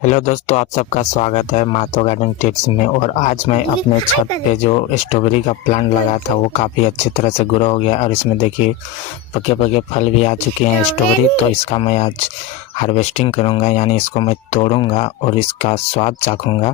Hello दोस्तों, आप सबका स्वागत है मातो गार्डन टिप्स में। और आज मैं अपने छत पे जो स्ट्रॉबेरी का प्लांट लगा था वो काफ़ी अच्छी तरह से ग्रो हो गया। और इसमें देखिए पके पके फल भी आ चुके हैं स्ट्रॉबेरी। तो इसका मैं आज हार्वेस्टिंग करूंगा, यानी इसको मैं तोड़ूंगा और इसका स्वाद चाखूंगा।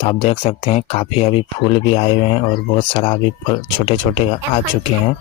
तो आप देख सकते हैं काफ़ी अभी फूल भी आए हुए हैं और बहुत सारा अभी छोटे छोटे आ चुके हैं।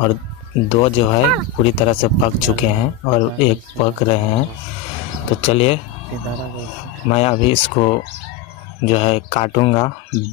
और दो जो है पूरी तरह से पक चुके हैं और एक पक रहे हैं। तो चलिए मैं अभी इसको जो है काटूंगा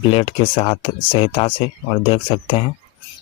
ब्लेड के साथ सहायता से। और देख सकते हैं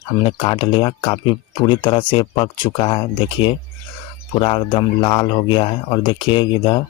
हमने काट लिया, काफ़ी पूरी तरह से पक चुका है। देखिए पूरा एकदम लाल हो गया है। और देखिए इधर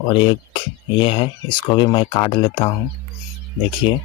और एक ये है, इसको भी मैं काट लेता हूँ। देखिए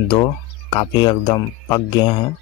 दो काफ़ी एकदम पक गए हैं,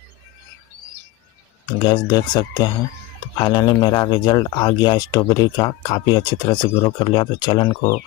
गैस देख सकते हैं। तो फाइनली मेरा रिजल्ट आ गया स्ट्रॉबेरी का, काफ़ी अच्छी तरह से ग्रो कर लिया। तो चैनल को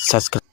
सब्सक्राइब